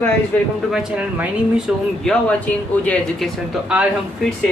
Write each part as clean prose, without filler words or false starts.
Guys welcome to my channel. My name is Om, you are watching OJ education. तो आज हम फिर से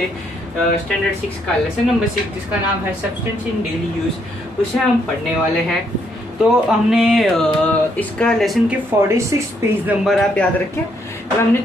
स्टैंडर्ड 6 का लेसन नंबर 6 जिसका नाम है सब्सटेंस इन डेली यूज उसे हम पढ़ने वाले हैं। तो हमने इसका लेसन के 46 पेज नंबर आप याद रखें और हमने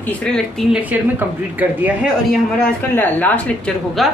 तीन लेक्चर में कंप्लीट कर दिया है और ये हमारा आज का लास्ट लेक्चर होगा।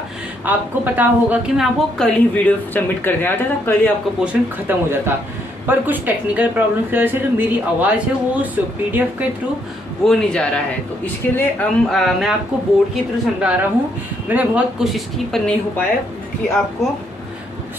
आपको पता होगा कि मैं आपको कल ही वीडियो सबमिट कर देना था, कल ही आपका पोर्शन खत्म हो जाता, पर कुछ टेक्निकल प्रॉब्लम की वजह से जो मेरी आवाज़ है वो उस पीडीएफ के थ्रू वो नहीं जा रहा है। तो इसके लिए मैं आपको बोर्ड के थ्रू समझा रहा हूँ। मैंने बहुत कोशिश की पर नहीं हो पाया क्योंकि आपको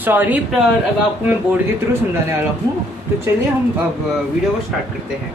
सॉरी, पर अब आपको मैं बोर्ड के थ्रू समझाने वाला हूँ। तो चलिए हम अब वीडियो को स्टार्ट करते हैं।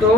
तो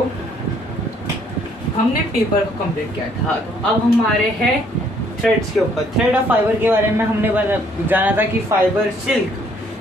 हमने पेपर को कंप्लीट किया था, तो अब हमारे हैं थ्रेड्स के ऊपर। थ्रेड और फाइबर के बारे में हमने जाना था कि फाइबर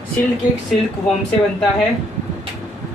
सिल्क एक सिल्क वर्म से बनता है,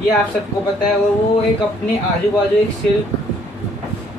ये आप सबको पता है। वो एक अपने आजू बाजू एक सिल्क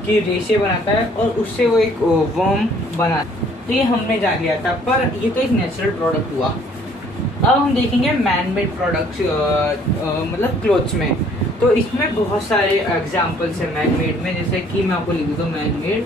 की रेशे बनाता है और उससे वो एक वर्म बनाता है। तो ये हमने जान लिया था, पर ये तो एक नेचुरल प्रोडक्ट हुआ। अब हम देखेंगे मैन मेड प्रोडक्ट्स, मतलब क्लोथ्स में। तो इसमें बहुत सारे एग्जाम्पल्स है मैन मेड में, जैसे कि मैं आपको लिख दूँ मैन मेड।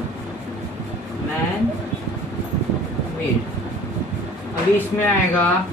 अभी इसमें आएगा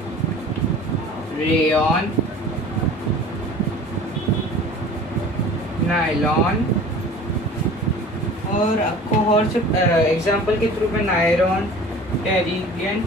रेयॉन, नायलॉन, और आपको और से एग्जाम्पल के थ्रू में नायरॉन, टेरिशियन।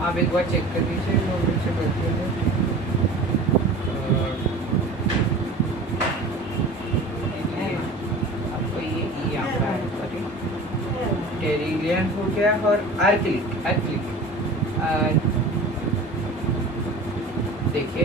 आप एक बार चेक कर दीजिए वो से करते हैं। आपको ये यहाँ पर टेरिलियन हो गया और आर्किलिक। देखिए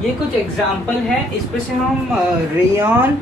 ये कुछ एग्जाम्पल है, इस पे से हम रेयॉन,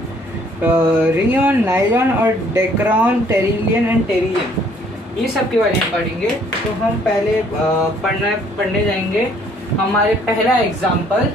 नायलॉन और डेक्रॉन, टेरिलियन एंड टेरिलियन ये सब के बारे में पढ़ेंगे। तो हम पहले पढ़ने जाएंगे हमारे पहला एग्जाम्पल।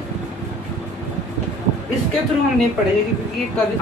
इसके थ्रू हम नहीं पढ़ेंगे क्योंकि कभी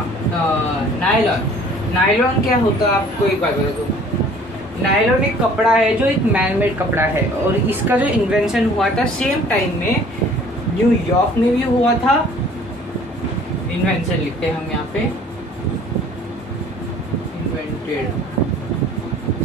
नायलॉन क्या होता है आपको एक बात बता दूं। नायलॉन एक कपड़ा है जो एक मैन मेड कपड़ा है और इसका जो इन्वेंशन हुआ था सेम टाइम में न्यूयॉर्क में भी हुआ था। इन्वेंशन लिखते हैं हम यहाँ पे, इन्वेंटेड।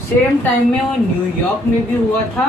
सेम टाइम में वो न्यूयॉर्क में भी हुआ था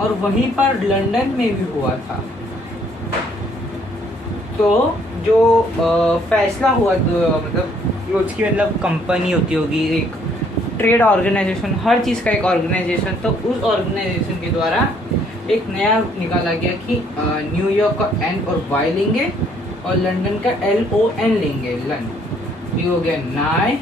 और वहीं पर लंदन में भी हुआ था। तो जो फैसला हुआ, मतलब क्लोथ्स की मतलब कंपनी होती होगी, एक ट्रेड ऑर्गेनाइजेशन, हर चीज़ का एक ऑर्गेनाइजेशन। तो उस ऑर्गेनाइजेशन के द्वारा एक नया निकाला गया कि न्यूयॉर्क का एन और वाई लेंगे और लंदन का LON लेंगे, लन। ये हो गया नाय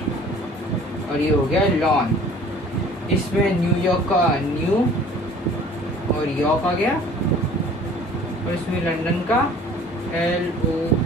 और ये हो गया लॉन। इसमें न्यूयॉर्क का न्यू और यॉर्क आ गया और इसमें लंदन का LONDON,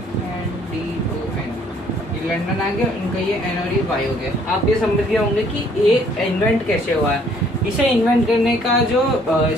ये लंदन आ गया, इनका ये N और ये Y हो गया। आप ये समझ गए होंगे कि ये इन्वेंट कैसे हुआ है। इसे इन्वेंट करने का जो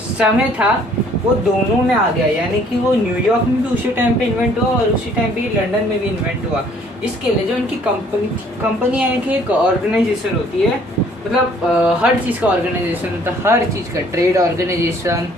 समय था वो दोनों में आ गया, यानी कि वो न्यूयॉर्क में भी उसी टाइम पे इन्वेंट हुआ और उसी टाइम पे लंदन में भी इन्वेंट हुआ। इसके लिए जो इनकी कंपनी यानी कि एक ऑर्गेनाइजेशन होती है, मतलब हर चीज़ का ऑर्गेनाइजेशन होता है, हर चीज़ का, ट्रेड ऑर्गेनाइजेशन,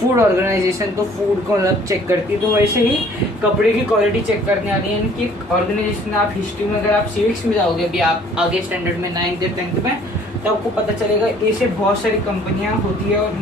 फूड ऑर्गेनाइजेशन तो फूड को मतलब चेक करती है, तो वैसे ही कपड़े की क्वालिटी चेक करने वाली है। यानी कि एक ऑर्गेनाइजेशन, आप हिस्ट्री में अगर आप सिविक्स में जाओगे अभी आप आगे स्टैंडर्ड में 9th या 10th में, तो आपको पता चलेगा ऐसे बहुत सारी कंपनियां होती है और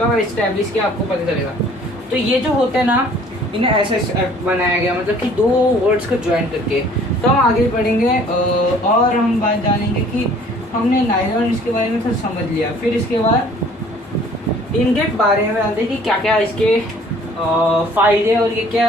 कब एस्टेब्लिश किया आपको पता चलेगा। तो ये जो होते हैं ना, इन्हें ऐसे बनाया गया, मतलब कि दो वर्ड्स को ज्वाइन करके। तो हम आगे बढ़ेंगे और हम बात जानेंगे कि हमने नायलॉन इसके बारे में तो समझ लिया, फिर इसके बाद इनके बारे में जानते हैं कि क्या क्या इसके फायदे और ये क्या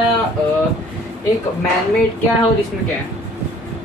एक मैनमेड क्या है और इसमें क्या है।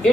ये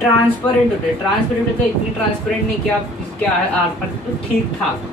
ट्रांसपेरेंट होते हैं, ट्रांसपेरेंट होते हैं, इतनी ट्रांसपेरेंट नहीं कि आप इसके आर पर तो ठीक ठाक।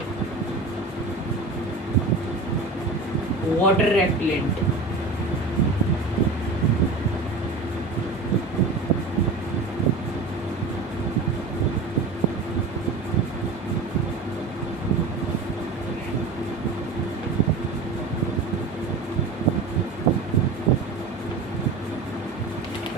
वाटर रेपेलेंट,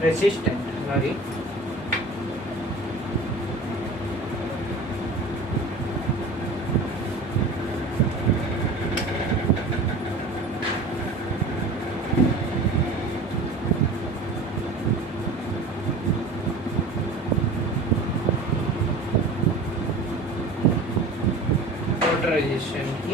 रेसिस्टेंट, सॉरी,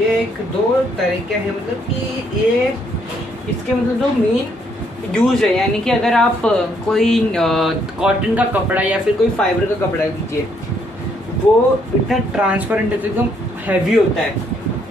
ये एक दो तरीके हैं, मतलब कि ये इसके मतलब जो मेन यूज़ है, यानी कि अगर आप कोई कॉटन का कपड़ा या फिर कोई फाइबर का कपड़ा लीजिए, वो इतना ट्रांसपेरेंट होता है, एकदम हैवी होता है,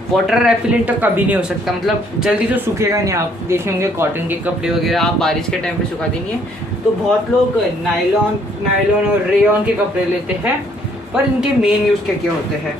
वाटर रेपिलेंट तो कभी नहीं हो सकता, मतलब जल्दी तो सूखेगा नहीं। आप देखे होंगे कॉटन के कपड़े वगैरह आप बारिश के टाइम पे सुखा देंगे, तो बहुत लोग नायलॉन और रेयॉन के कपड़े लेते हैं, पर इनके मेन यूज़ क्या क्या होते हैं?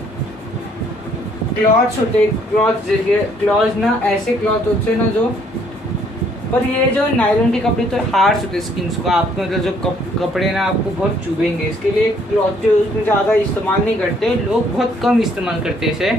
क्लॉथ्स होते हैं, क्लॉथ्स ना ऐसे क्लॉथ होते हैं ना जो, पर ये जो नायलॉन के कपड़े तो हार्श होते हैं स्किन को, आपको मतलब जो कपड़े ना आपको बहुत चुभेंगे, इसके लिए क्लॉथ जो उसमें ज़्यादा इस्तेमाल नहीं करते लोग, बहुत कम इस्तेमाल करते हैं इसे।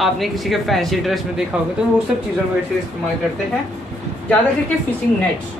आपने किसी के फैंसी ड्रेस में देखा होगा तो वो सब चीज़ों में इसे इस्तेमाल करते हैं, ज़्यादा करके फिशिंग नेट्स।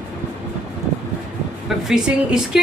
फिशिंग इसके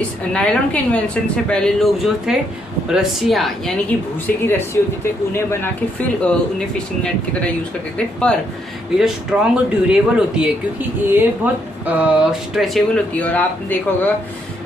इस नायलॉन के इन्वेंशन से पहले लोग जो थे रस्सियाँ, यानी कि भूसे की रस्सी होती थी, उन्हें बना के फिर उन्हें फिशिंग नेट की तरह यूज़ करते थे। पर ये जो स्ट्रॉन्ग और ड्यूरेबल होती है, क्योंकि ये बहुत स्ट्रेचेबल होती है, और आपने देखा होगा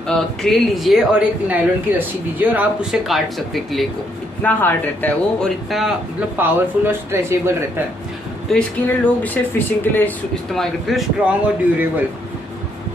क्ले लीजिए और एक नायलॉन की रस्सी लीजिए और आप उससे काट सकते क्ले को, इतना हार्ड रहता है वो, और इतना मतलब पावरफुल और स्ट्रेचेबल रहता है। तो इसके लिए लोग इसे फिशिंग के लिए इस्तेमाल करते थे, स्ट्रॉन्ग और ड्यूरेबल।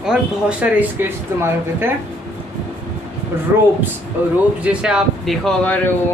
और बहुत सारे इसके इस्तेमाल होते थे। रोप्स जैसे आप देखा होगा, वो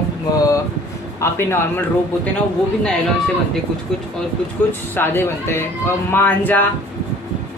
आपके नॉर्मल रोप होते हैं ना, वो भी नायलॉन से बनते हैं कुछ और कुछ सादे बनते हैं। और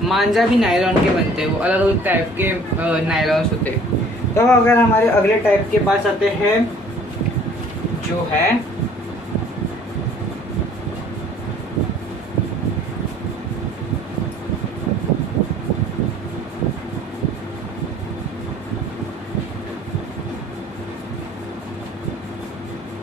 मांजा भी नायलॉन के बनते हैं, वो अलग अलग टाइप के नायलॉन्स होते हैं। तो अगर हमारे अगले टाइप के पास आते हैं जो है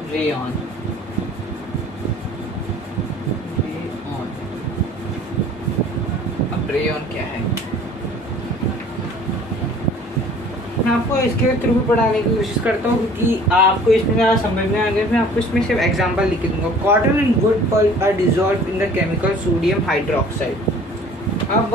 रेयॉन। अब रेयॉन क्या है, मैं आपको इसके थ्रू भी पढ़ाने की कोशिश करता हूँ, क्योंकि आपको इसमें ज़्यादा समझ में आ गया। मैं आपको इसमें सिर्फ एग्जांपल लिख दूंगा। Cotton and wood pulp are dissolved in the chemical sodium hydroxide. अब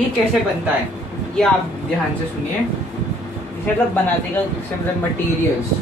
ये कैसे बनता है, ये आप ध्यान से सुनिए। इसे मतलब बनाने का मतलब मटेरियल्स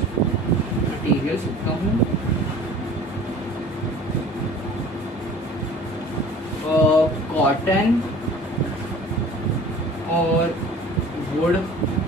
लिखता हूँ। कॉटन और वुड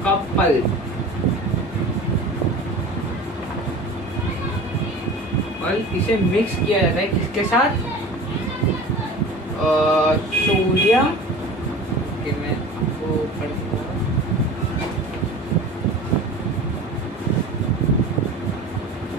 का पल्प इसे मिक्स किया जाता है किसके साथ? सोडियम, मैं आपको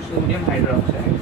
सोडियम हाइड्रोक्साइड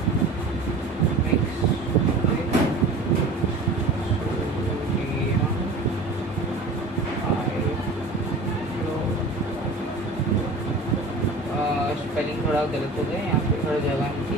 स्पेलिंग थोड़ा गलत हो गया, यहाँ पे थोड़ा जगह नहीं थी।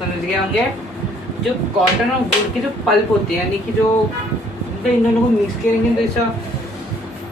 समझ गए होंगे। जो कॉटन और वुड की जो पल्प होती है, यानी कि जो इन दोनों को मिक्स करेंगे तो ऐसा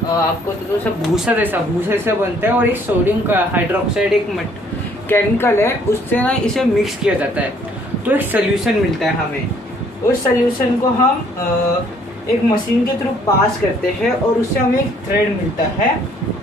आपको तो सब भूसा जैसा बनता है। और एक सोडियम का हाइड्रोक्साइड एक केमिकल है, उससे ना इसे मिक्स किया जाता है तो एक सोल्यूशन मिलता है हमें। उस सोल्यूशन को हम एक मशीन के थ्रू पास करते हैं और उससे हमें एक थ्रेड मिलता है।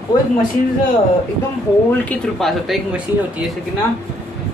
वो एक मशीन एकदम होल के थ्रू पास होता है। एक मशीन होती है, जैसे कि ना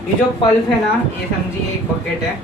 ये जो पल्प है ना, ये समझिए एक बकेट है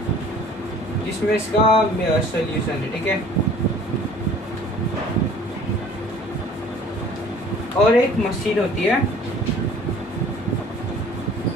जिसमें इसका सोल्यूशन है, ठीक है। और एक मशीन होती है,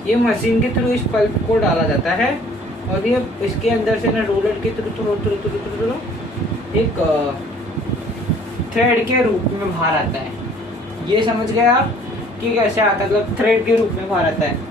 ये मशीन के थ्रू इस पल्प को डाला जाता है और ये इसके अंदर से ना रोलर के थ्रू एक थ्रेड के रूप में बाहर आता है। ये समझ गए आप कि कैसे आता है, मतलब थ्रेड के रूप में बाहर आता है।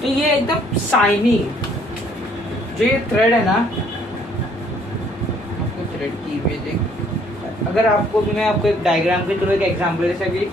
तो ये एकदम शाइनी जो ये थ्रेड है ना, आपको थ्रेड की इमेज अगर आपको मैं आपको एक डायग्राम के थ्रू एक एग्जांपल, जैसे कि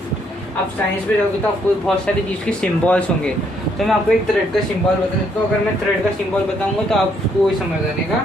आप साइंस में जाओगे तो आपको बहुत सारी चीज़ के सिंबल्स होंगे, तो मैं आपको एक थ्रेड का सिंबल बता देता हूँ। अगर मैं थ्रेड का सिंबल बताऊंगा तो आपको वही समझ आने का।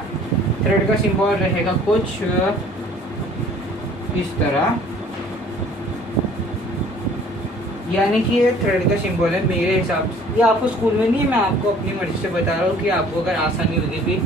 थ्रेड का सिंबल रहेगा कुछ इस तरह, यानी कि ये थ्रेड का सिंबल है मेरे हिसाब से। ये आपको स्कूल में नहीं है, मैं आपको अपनी मर्जी से बता रहा हूँ कि आपको अगर आसानी होगी कि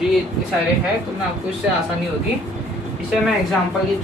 जो ये सारे हैं तो मैं आपको इससे आसानी होगी। इसे मैं एग्जांपल के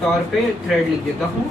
तौर पे थ्रेड लिख देता हूँ।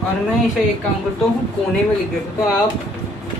और मैं इसे एक काम करता हूँ कोने में लिख देता हूँ, तो आप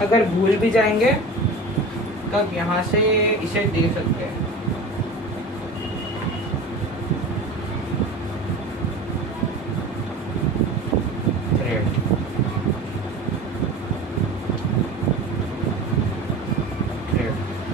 अगर भूल भी जाएंगे तो आप यहाँ से इसे दे सकते हैं।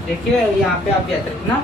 देखिए यहाँ पे आप याद रखना,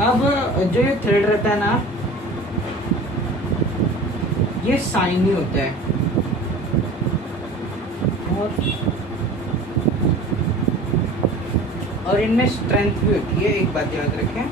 अब जो ये थ्रेड रहता है ना, ये साइनी होता है और इनमें स्ट्रेंथ भी होती है, एक बात याद रखें।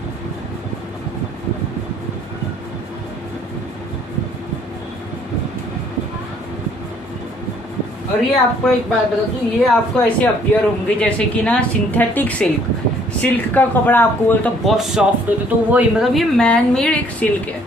और ये आपको एक बात बता दूं, ये आपको ऐसे अपीयर होंगे जैसे कि ना सिंथेटिक सिल्क का कपड़ा आपको बोलता है बहुत सॉफ्ट होता है, तो वही मतलब ये मैन मेड एक सिल्क है,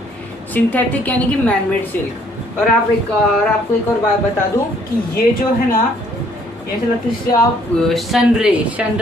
सिंथेटिक यानी कि मैन मेड सिल्क। और आपको एक और बात बता दूं कि ये जो है ना, ऐसा लगता है जैसे आप सन रे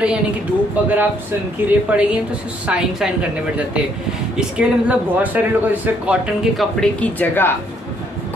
यानी कि धूप, अगर आप सन की रे पड़ेगी तो साइन करने बैठ जाते हैं। इसके लिए मतलब बहुत सारे लोग जैसे कॉटन के कपड़े की जगह,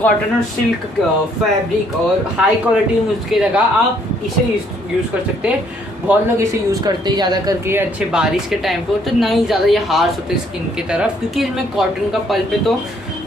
कॉटन और सिल्क फैब्रिक और हाई क्वालिटी उसकी जगह आप इसे यूज़ कर सकते हैं। बहुत लोग इसे यूज़ करते हैं ज़्यादा करके अच्छे बारिश के टाइम पे, तो ना ही ज़्यादा ये हार्श होते हैं स्किन की तरफ, क्योंकि इसमें कॉटन का पल्प है, तो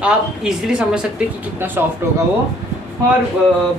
आप इजीली समझ सकते हैं कि कितना सॉफ्ट होगा वो। और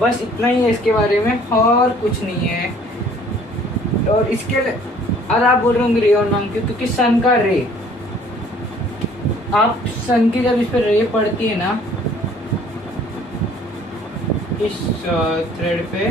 बस इतना ही है इसके बारे में, और कुछ नहीं है। और इसके और आप बोल रहे होंगे रेयॉन नाम क्यों, क्योंकि सन का रे, आप सन की जब इस पर रे पड़ती है ना इस थ्रेड पे,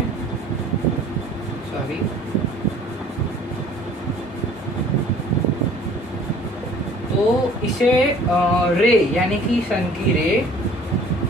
सॉरी, तो इसे रे यानी कि सन की रे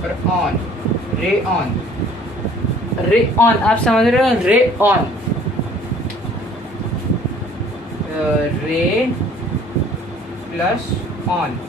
और ऑन, रे ऑन आप समझ रहे हो, रे ऑन, रे प्लस ऑन,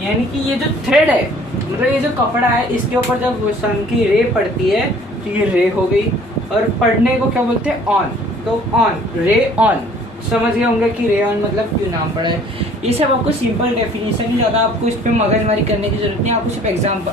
यानी कि ये जो थ्रेड है, मतलब ये जो कपड़ा है, इसके ऊपर जब सन की रे पड़ती है तो ये रे हो गई, और पढ़ने को क्या बोलते हैं, ऑन, तो ऑन, रे ऑन। समझ गए होंगे कि रे ऑन मतलब क्यों नाम पड़ा है। ये सब आपको सिंपल डेफिनेशन है, ज़्यादा आपको इस पर मगजमारी करने की जरूरत नहीं। आपको सिर्फ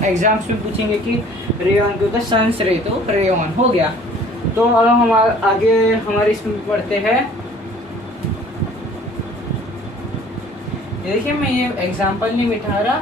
एग्जाम्स में पूछेंगे कि रे ऑन क्यों होता है, सन्स रे, तो रे ऑन हो गया। तो अब हम आगे हमारे इसमें पढ़ते हैं। देखिए मैं ये एग्जाम्पल नहीं बिठा रहा,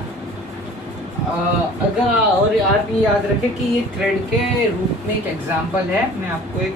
अगर और आप ये याद रखें कि ये थ्रेड के रूप में एक एग्जाम्पल है। मैं आपको एक,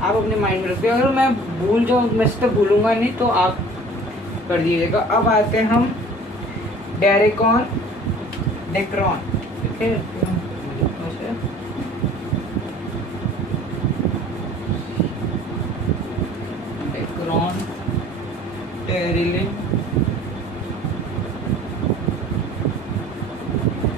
आप अपने माइंड में रखते हैं, अगर मैं भूल जाऊँ, मैं तो भूलूंगा नहीं, तो आप कर दीजिएगा। अब आते हैं हम डेरेकॉन डेक्रॉन, ठीक है, Dacron Terylene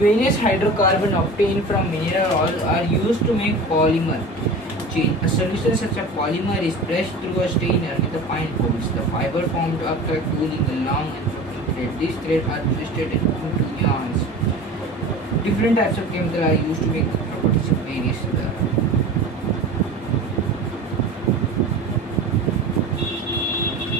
Various hydrocarbons obtained from mineral oil are used to make polymer chain. A solution such as polymer is pressed through a strainer with a fine holes. The fiber formed after cooling a long and floating thread. These threads are twisted into yarns. Different types of chemicals are used to make the properties of various.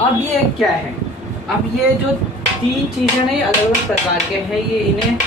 अब ये क्या है? अब ये जो तीन चीजें ना, ये अलग अलग प्रकार के हैं। ये इन्हें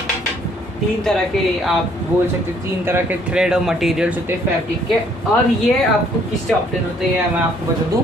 तीन तरह के आप बोल सकते हैं, तीन तरह के थ्रेड और मटेरियल्स होते हैं फैब्रिक के। और ये आपको किससे ऑब्टेन होते हैं मैं आपको बता दूं,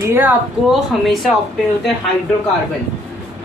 ये आपको हमेशा ऑब्टेन होते हैं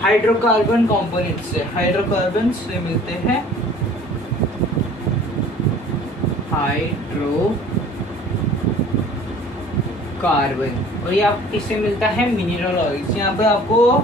हाइड्रोकार्बन कंपोनेंट से, हाइड्रोकार्बन से मिलते हैं हाइड्रोकार्बन। और ये आपको किससे मिलता है, मिनरल ऑयल। यहाँ पे आपको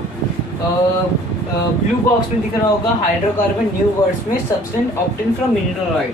ब्लू बॉक्स में दिख रहा होगा हाइड्रोकार्बन, न्यू वर्ड्स में substance obtain from mineral oil.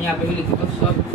यहाँ पे भी लिख देता हूँ substance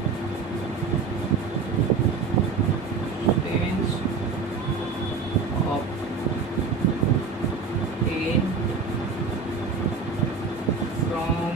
obtain from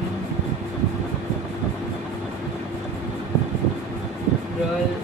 mineral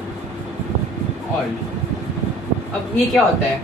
oil. अब ये क्या होता है,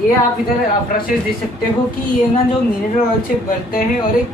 ये आप इधर प्रोसेस दे सकते हो कि ये ना जो मिनरल ऑयल से बनते हैं, और एक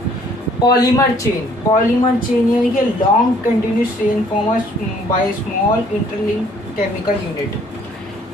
पॉलीमर चेन यानी कि long continuous chain form by small interlink chemical unit.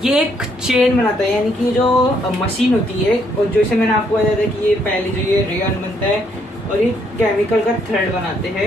ये एक चेन बनाता है, यानी कि जो मशीन होती है, और जैसे मैंने आपको बताया था कि ये पहले जो ये रेयन बनता है और ये केमिकल का थ्रेड बनाते हैं।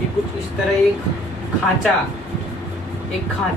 ये कुछ इस तरह एक खांचा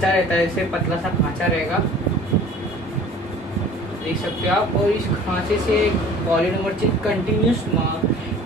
रहता है, जैसे पतला सा खांचा रहेगा, देख सकते हो आप। और इस खांचे से पॉलीमर चेन कंटिन्यूस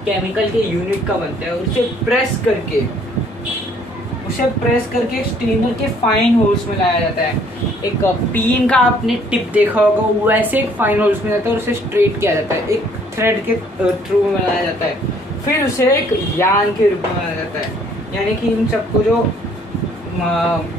केमिकल के यूनिट का बनता है, और उसे प्रेस करके स्ट्रेनर के फाइन होल्स में लाया जाता है। एक पीन का आपने टिप देखा होगा, वैसे एक फाइन होल्स में जाता है और उसे स्ट्रेट किया जाता है, एक थ्रेड के थ्रू में लाया जाता है। फिर उसे एक यान के रूप में बनाया जाता है, यानी कि इन सबको जो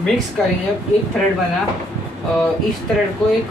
मिक्स करेंगे, एक थ्रेड बना, इस थ्रेड को एक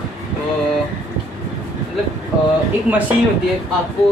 मतलब एक मशीन होती है, आपको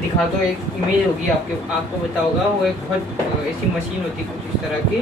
दिखा दो, एक इमेज होगी आपको पता होगा, वो एक बहुत ऐसी मशीन होती है कुछ इस तरह की,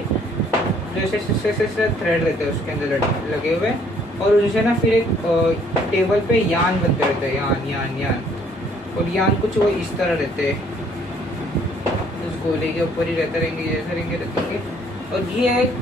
जो ऐसे थ्रेड रहते हैं उसके अंदर लगे हुए, और उनसे ना फिर एक टेबल पे यान बनते रहते हैं, यान, और यान कुछ वो इस तरह रहते हैं, उस गोले के ऊपर ही रहते रहेंगे। और ये एक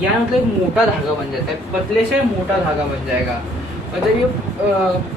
यान मतलब मोटा धागा बन जाता है, पतले से मोटा धागा बन जाएगा। और जब ये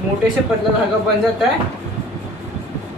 मोटे से पतला धागा बन जाता है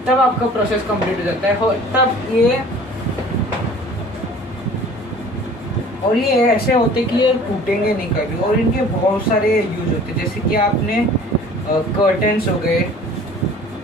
तब आपका प्रोसेस कंप्लीट हो जाता है, और तब ये ऐसे होते कि ये टूटेंगे नहीं कभी, और इनके बहुत सारे यूज होते हैं, जैसे कि आपने कर्टन्स हो गए,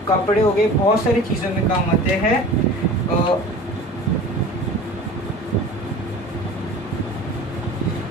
कपड़े हो गए, बहुत सारी चीज़ों में काम आते हैं।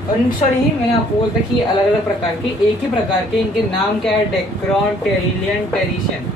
और सॉरी, मैंने आपको बोला था कि अलग अलग प्रकार के, एक ही प्रकार के, इनके नाम क्या है, डेक्रोन, टेरिलियन, टेरिशियन।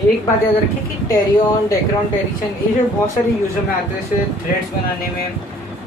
एक बात याद रखिए कि टेरियन, डेक्रोन, टेरिशियन, ये जो बहुत सारे यूज़ों में आते हैं, जैसे थ्रेड्स बनाने में,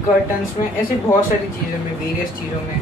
कर्टन्स में, ऐसे बहुत सारी चीज़ों में, वेरियस चीज़ों में।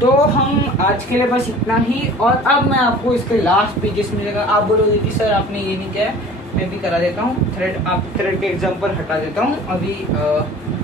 तो हम आज के लिए बस इतना ही, और अब मैं आपको इसके लास्ट पेजेस में जगह आप बोलोगे कि सर आपने ये नहीं किया है, मैं भी करा देता हूँ। थ्रेड के एग्जाम्पल हटा देता हूँ अभी,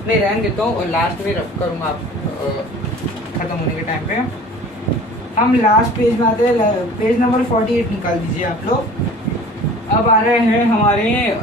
मैं रहने देता हूँ, और लास्ट में रख करूँगा आप ख़त्म होने के टाइम पे। हम लास्ट पेज में आते हैं, पेज नंबर 48 निकाल दीजिए आप लोग। अब आ रहे हैं हमारे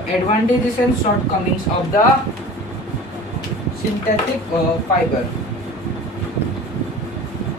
advantages and shortcomings of the synthetic fibre.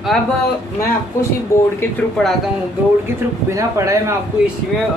अब मैं आपको सिर्फ बोर्ड के थ्रू पढ़ाता हूँ, बोर्ड के थ्रू बिना पढ़ाए मैं आपको इसी में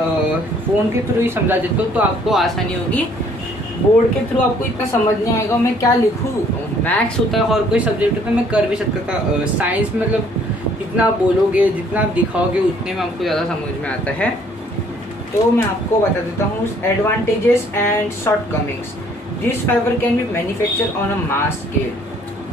फ़ोन के थ्रू ही समझा देता हूँ, तो आपको आसानी होगी। बोर्ड के थ्रू आपको इतना समझ नहीं आएगा मैं क्या लिखूँ, मैथ्स होता है और कोई सब्जेक्ट होता है मैं कर भी सकता था, साइंस में मतलब जितना आप बोलोगे, जितना आप दिखाओगे, उतने में आपको ज़्यादा समझ में आता है। तो मैं आपको बता देता हूँ advantages and shortcomings. This fibre can be manufacture on a mass scale.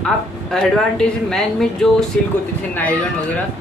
आप एडवांटेज, मैन मेड जो सिल्क होती थी, नायलॉन वगैरह,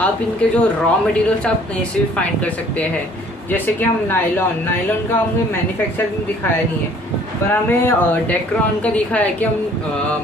आप इनके जो रॉ मटेरियल्स आप कहीं से भी फाइंड कर सकते हैं। जैसे कि हम नायलॉन का हमें मैन्युफैक्चर दिखाया नहीं है, पर हमें डेक्रोन का दिखाया है कि हम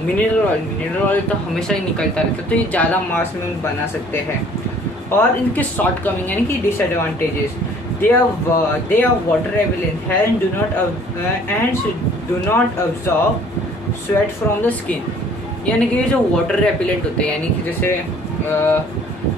मिनरल ऑयल तो हमेशा ही निकलता रहता है, तो ये ज़्यादा मास में हम बना सकते हैं। और इनके शॉर्टकमिंग यानी कि disadvantages, they are water repellent and do not absorb sweat from the skin। यानी कि ये जो वाटर रेपिलेंट होते हैं, यानी कि जैसे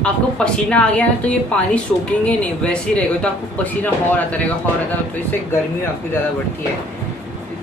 आपको पसीना आ गया है तो ये पानी सोखेंगे नहीं, वैसे ही रहेगा, तो आपको पसीना और आता रहेगा, तो इससे गर्मी आपको ज़्यादा बढ़ती है।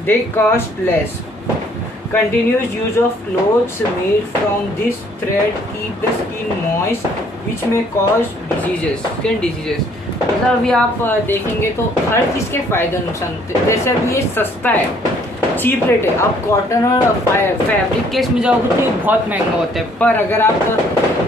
They cost less. Continuous use of clothes made from this thread keep the skin moist which may cause diseases, skin diseases. मतलब अभी आप देखेंगे तो हर चीज़ के फ़ायदे नुकसान होते हैं। जैसे अभी ये सस्ता है, चीप रेट है, आप कॉटन और फैब्रिक केस में जाओगे तो ये बहुत महंगा होता है, पर अगर आप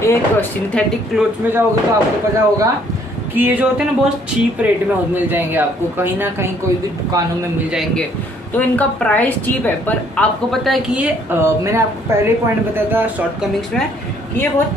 एक सिंथेटिक क्लोथ में जाओगे तो आपको पता होगा कि ये जो होते हैं ना बहुत चीप रेट में मिल जाएंगे आपको, कहीं ना कहीं कोई भी दुकानों में मिल जाएंगे, तो इनका प्राइस चीप है। पर आपको पता है कि ये मैंने आपको पहले पॉइंट बताया था शॉर्टकमिंग्स में कि ये बहुत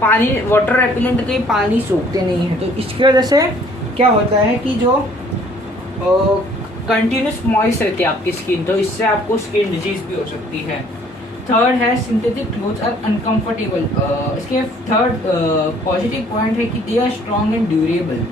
पानी वाटर रेपिलेंट, तो ये पानी सोखते नहीं है, तो इसकी वजह से क्या होता है कि जो कंटिन्यूस मॉइस्ट रहती है आपकी स्किन, तो इससे आपको स्किन डिजीज भी हो सकती है। थर्ड है सिंथेटिक क्लोथ्स आर अनकंफर्टेबल। इसके थर्ड पॉजिटिव पॉइंट है कि they are strong and durable.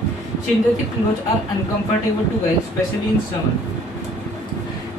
Synthetic clothes are uncomfortable to wear specially in summer.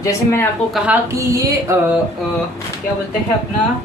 जैसे मैंने आपको कहा कि ये क्या बोलते हैं अपना,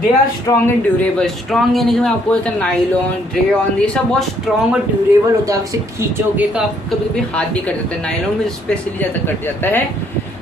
they are strong and durable. Strong यानी कि मैं आपको बोलता हूँ नायलॉन, रेयॉन, ये सब बहुत स्ट्रॉन्ग और ड्यूरेबल होता है। आप इसे खींचोगे तो आप कभी कभी हाथ भी कट जाता है, नायलॉन में स्पेशली ज़्यादा कट जाता है।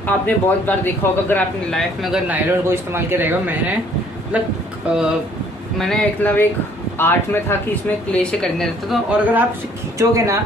आपने बहुत बार देखा होगा, अगर आपने लाइफ में अगर नायलॉन को इस्तेमाल किया रहेगा, मैंने मतलब एक आर्ट में था कि इसमें क्ले से करने रहता था, और अगर आप इसे खींचोगे ना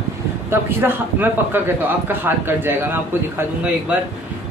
तो आपकी सीधा, मैं पक्का कहता हूँ आपका हाथ कट जाएगा। मैं आपको दिखा दूंगा एक बार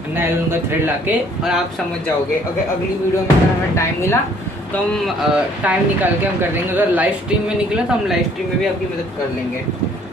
नायलॉन का थ्रेड लाके, और आप समझ जाओगे। अगर अगली वीडियो में अगर हमें टाइम मिला तो हम टाइम निकाल के हम कर देंगे। अगर लाइव स्ट्रीम में निकला तो हम लाइव स्ट्रीम में भी आपकी मदद कर लेंगे।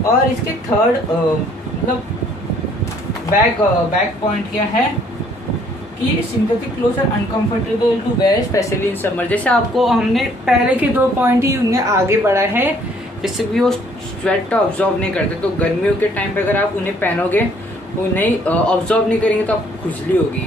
और इसके थर्ड मतलब बैक पॉइंट क्या है कि synthetic clothes are uncomfortable to wear specially in summer. जैसे आपको हमने पहले के 2 पॉइंट ही उन्हें आगे बढ़ा है, जिससे भी वो स्वेट ऑब्जॉर्व नहीं करते। तो गर्मियों के टाइम पे अगर आप उन्हें पहनोगे, उन्हें ऑब्जॉर्व नहीं करेंगे तो आपको खुजली होगी,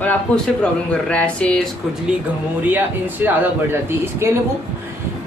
और आपको उससे प्रॉब्लम कर रैशेस, खुजली, घमौरिया इनसे ज़्यादा बढ़ जाती है। इसके लिए वो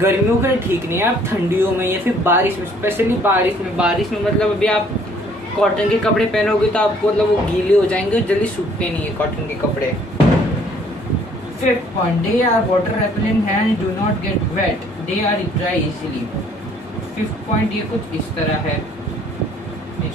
गर्मियों के लिए ठीक नहीं है। आप ठंडियों में या फिर बारिश में, स्पेशली बारिश में मतलब अभी आप कॉटन के कपड़े पहनोगे तो आपको मतलब वो गीले हो जाएंगे और जल्दी सूखते नहीं है कॉटन के कपड़े। 5th point, they are water repellent hands do not get wet, they are dry easily. 5th point ये कुछ इस तरह है,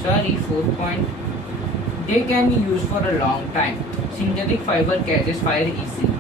sorry 4th point, they can be use for a long time, synthetic fibre catches fire easily.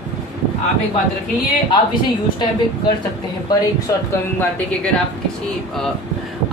आप एक बात रखिए, ये आप इसे यूज टाइम पे कर सकते हैं, पर एक शॉर्टकमिंग बात है कि अगर आप किसी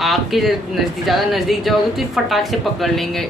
आग के नज़दीक, ज़्यादा नज़दीक जाओगे तो फटाक से पकड़ लेंगे।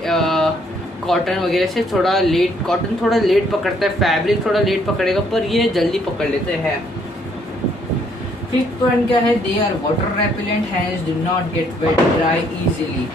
कॉटन वगैरह से थोड़ा लेट, कॉटन थोड़ा लेट पकड़ता है, फैब्रिक थोड़ा लेट पकड़ेगा, पर ये जल्दी पकड़ लेते हैं। 5th पॉइंट क्या है, they are water repellent hands do not get wet dry easily,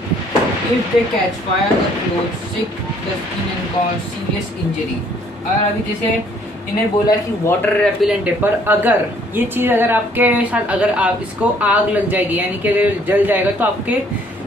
if they catch fire the cloth stick the skin and cause serious injury. और अभी जैसे इन्हें बोला कि वाटर रेपिलेंट है, पर अगर ये चीज़ अगर आपके साथ, अगर आप इसको आग लग जाएगी, यानी कि अगर जल जाएगा तो आपके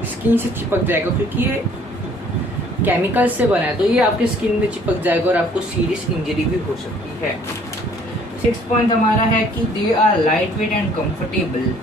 स्किन से चिपक जाएगा, क्योंकि ये केमिकल से बना है, तो ये आपके स्किन में चिपक जाएगा और आपको सीरियस इंजरी भी हो सकती है। 6th पॉइंट हमारा है कि they are lightweight and comfortable,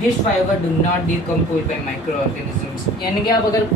this fibre do not decompose by microorganisms. यानी कि आप अगर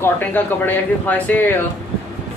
कॉटन का कपड़ा या फिर ऐसे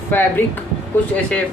फैब्रिक, कुछ ऐसे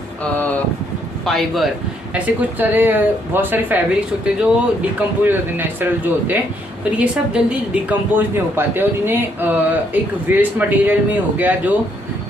फाइबर, ऐसे कुछ सारे बहुत सारे फैब्रिक्स होते हैं जो डिकम्पोज होते हैं, नेचुरल जो होते हैं, पर ये सब जल्दी डिकम्पोज नहीं हो पाते, और इन्हें एक वेस्ट मटेरियल में हो गया जो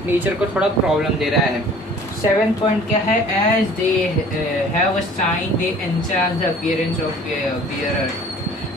नेचर को थोड़ा प्रॉब्लम दे रहा है। 7th पॉइंट क्या है, as they have a shine they enhance the appearance of wearer.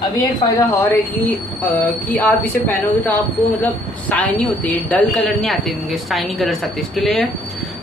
अभी एक फ़ायदा और है कि आप इसे पहनोगे तो आपको मतलब शाइनी होती है, डल कलर नहीं आते इनके, शाइनी कलर्स आते हैं। इसके लिए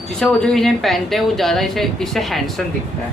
जिसे वो जो इन्हें पहनते हैं वो ज़्यादा इसे हैंडसम दिखता है।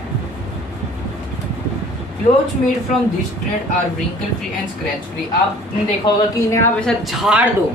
Clothes made from this thread are wrinkle free and scratch free. आपने देखा होगा कि इन्हें आप ऐसा झाड़ दो,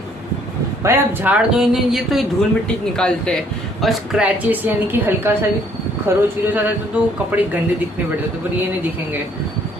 भाई आप झाड़ दो इन्हें, ये तो ये धूल मिट्टी निकालते हैं, और स्क्रैचेस यानी कि हल्का सा भी खरोच विरोच आता है तो कपड़े गंदे दिखने पड़ जाते, पर ये नहीं दिखेंगे।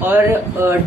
और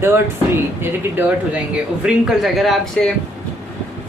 डर्ट फ्री, जैसे कि डर्ट हो जाएंगे। और व्रिंकल्स, अगर आप इसे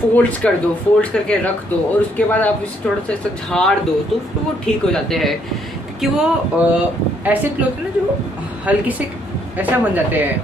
फोल्ड्स कर दो, फोल्ड्स करके रख दो, और उसके बाद आप इसे थोड़ा सा ऐसा झाड़ दो तो फिर वो ठीक हो जाते हैं, क्योंकि वो ऐसे क्लोथ है ना जो हल्की से ऐसा बन जाते हैं,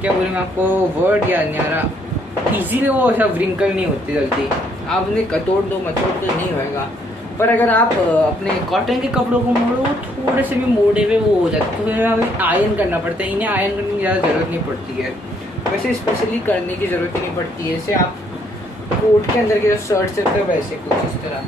क्या बोले मैं आपको वर्ड याद नहीं आ रहा, इजीली वो ऐसा व्रिंकल नहीं होती जल्दी। आप उन्हें तोड़ दो मचोड़ तो नहीं होएगा, पर अगर आप अपने कॉटन के कपड़ों को मोड़ो, वो थोड़े से भी मोड़े हुए वो हो जाते हैं, तो फिर हमें आयरन करना पड़ता है। इन्हें आयरन करने की ज़्यादा ज़रूरत नहीं पड़ती है, वैसे स्पेशली करने की ज़रूरत ही नहीं पड़ती है। जैसे आप कोट के अंदर के जो शर्ट से तो वैसे कुछ इस तरह।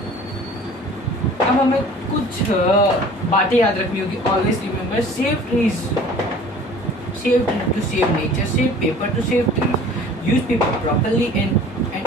अब हमें कुछ बातें याद रखनी होगी। Always remember, save trees, save to save nature, save paper to save trees, use paper properly and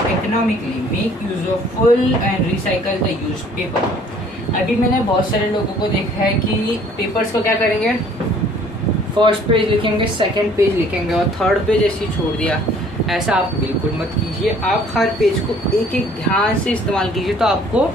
economically, make use of full and recycle the used paper। अभी मैंने बहुत सारे लोगों को देखा है कि पेपर्स को क्या करेंगे, फर्स्ट पेज लिखेंगे, सेकंड पेज लिखेंगे और थर्ड पेज ऐसे ही छोड़ दिया। ऐसा आप बिल्कुल मत कीजिए, आप हर पेज को एक एक ध्यान से इस्तेमाल कीजिए, तो आपको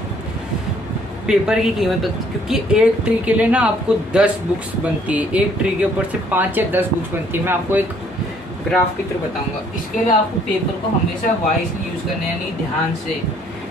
पेपर की कीमत, क्योंकि एक ट्री के लिए ना आपको 10 बुक्स बनती है, एक ट्री के ऊपर से 5 या 10 बुक्स बनती है। मैं आपको एक ग्राफ की तरह बताऊंगा। इसके लिए आपको पेपर को हमेशा वाइजली यूज़ करना है, यानी ध्यान से।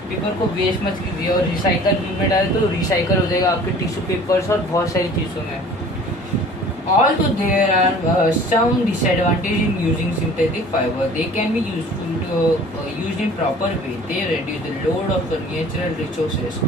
पेपर को वेस्ट मत कीजिए, और रिसाइकल बिन में डालें तो रिसाइकल हो जाएगा आपके टिश्यू पेपर्स और बहुत सारी चीज़ों में। Although there are some disadvantages in using synthetic fiber, they can be useful to used in proper way. They reduce the load of the natural resources।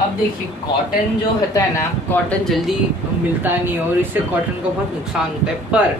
अब देखिए, कॉटन जो होता है ना, कॉटन जल्दी मिलता नहीं है और इससे कॉटन को बहुत नुकसान होता है, पर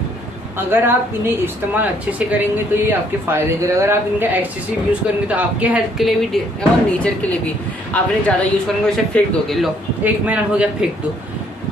अगर आप इन्हें इस्तेमाल अच्छे से करेंगे तो ये आपके फ़ायदे के लिए। अगर आप इनका एक्सेसिव यूज़ करेंगे तो आपके हेल्थ के लिए भी और नेचर के लिए भी। आप इन्हें ज़्यादा यूज़ करेंगे, इसे फेंक दोगे, लो 1 महीना हो गया फेंक दो,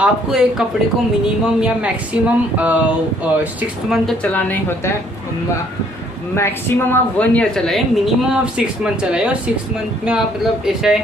आपको एक कपड़े को मिनिमम या मैक्सिमम 6 मंथ तो चलाना ही होता है। मैक्सिमम आप 1 ईयर चलाए, मिनिमम आप 6 मंथ चलाए, और 6 मंथ में आप मतलब ऐसा है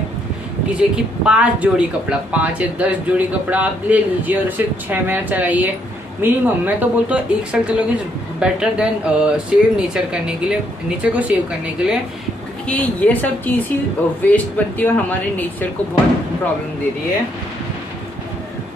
कीजिए कि 5 जोड़ी कपड़ा, 5 या 10 जोड़ी कपड़ा आप ले लीजिए और उसे 6 महीना चलाइए मिनिमम। मैं तो बोलता हूँ 1 साल चलोगे बेटर देन सेव नेचर करने के लिए, नेचर को सेव करने के लिए, क्योंकि ये सब चीज़ ही वेस्ट बनती है और हमारे नेचर को बहुत प्रॉब्लम दे रही है।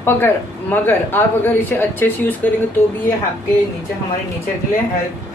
मगर आप अगर इसे अच्छे से यूज़ करेंगे तो भी ये आपके नीचे, हमारे नेचर के लिए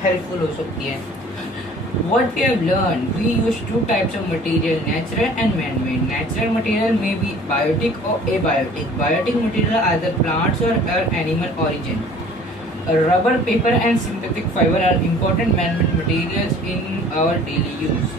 हेल्पफुल हो सकती है। What we have learned, we use 2 types of material, natural and man-made. Natural material may be biotic or abiotic. Biotic material are either plants or animal origin. Rubber, paper and synthetic fiber are important man-made materials in our daily use.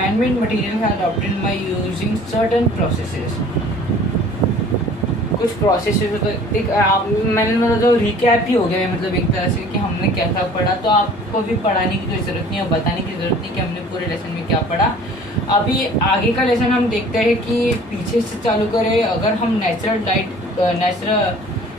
Man-made materials are obtained by using certain processes. कुछ processes होते हैं, मैंने मतलब तो recap ही हो गया मतलब एक तरह से कि हमने क्या क्या पढ़ा, तो आपको भी पढ़ाने की कोई ज़रूरत नहीं है, बताने की ज़रूरत नहीं कि हमने पूरे लेसन में क्या पढ़ा। अभी आगे का लेसन हम देखते हैं कि पीछे से चालू करें, अगर हम नेचुरल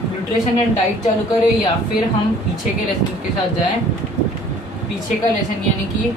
न्यूट्रिशन एंड डाइट चालू करें, या फिर हम पीछे के लेसन के साथ जाएँ। पीछे का लेसन यानी कि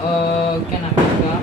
क्या नाम है उसका,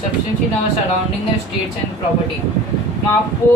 substance in our surrounding states and property. मैं आपको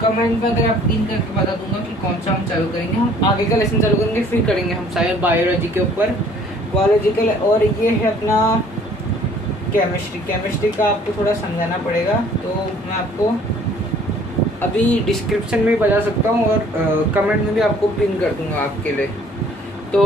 कमेंट में अगर आप पिन करके बता दूंगा कि कौन सा हम चालू करेंगे। हम आगे का लेसन चालू करेंगे, फिर करेंगे हम शायद बायोलॉजी के ऊपर, बायोलॉजिकल, और ये है अपना केमिस्ट्री का आपको थोड़ा समझाना पड़ेगा, तो मैं आपको अभी डिस्क्रिप्शन में बता सकता हूँ और कमेंट में भी आपको पिन कर दूंगा आपके लिए। तो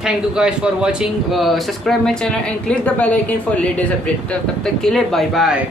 thank you guys for watching, subscribe my channel and click the bell icon for latest update। तब तक के लिए बाय बाय।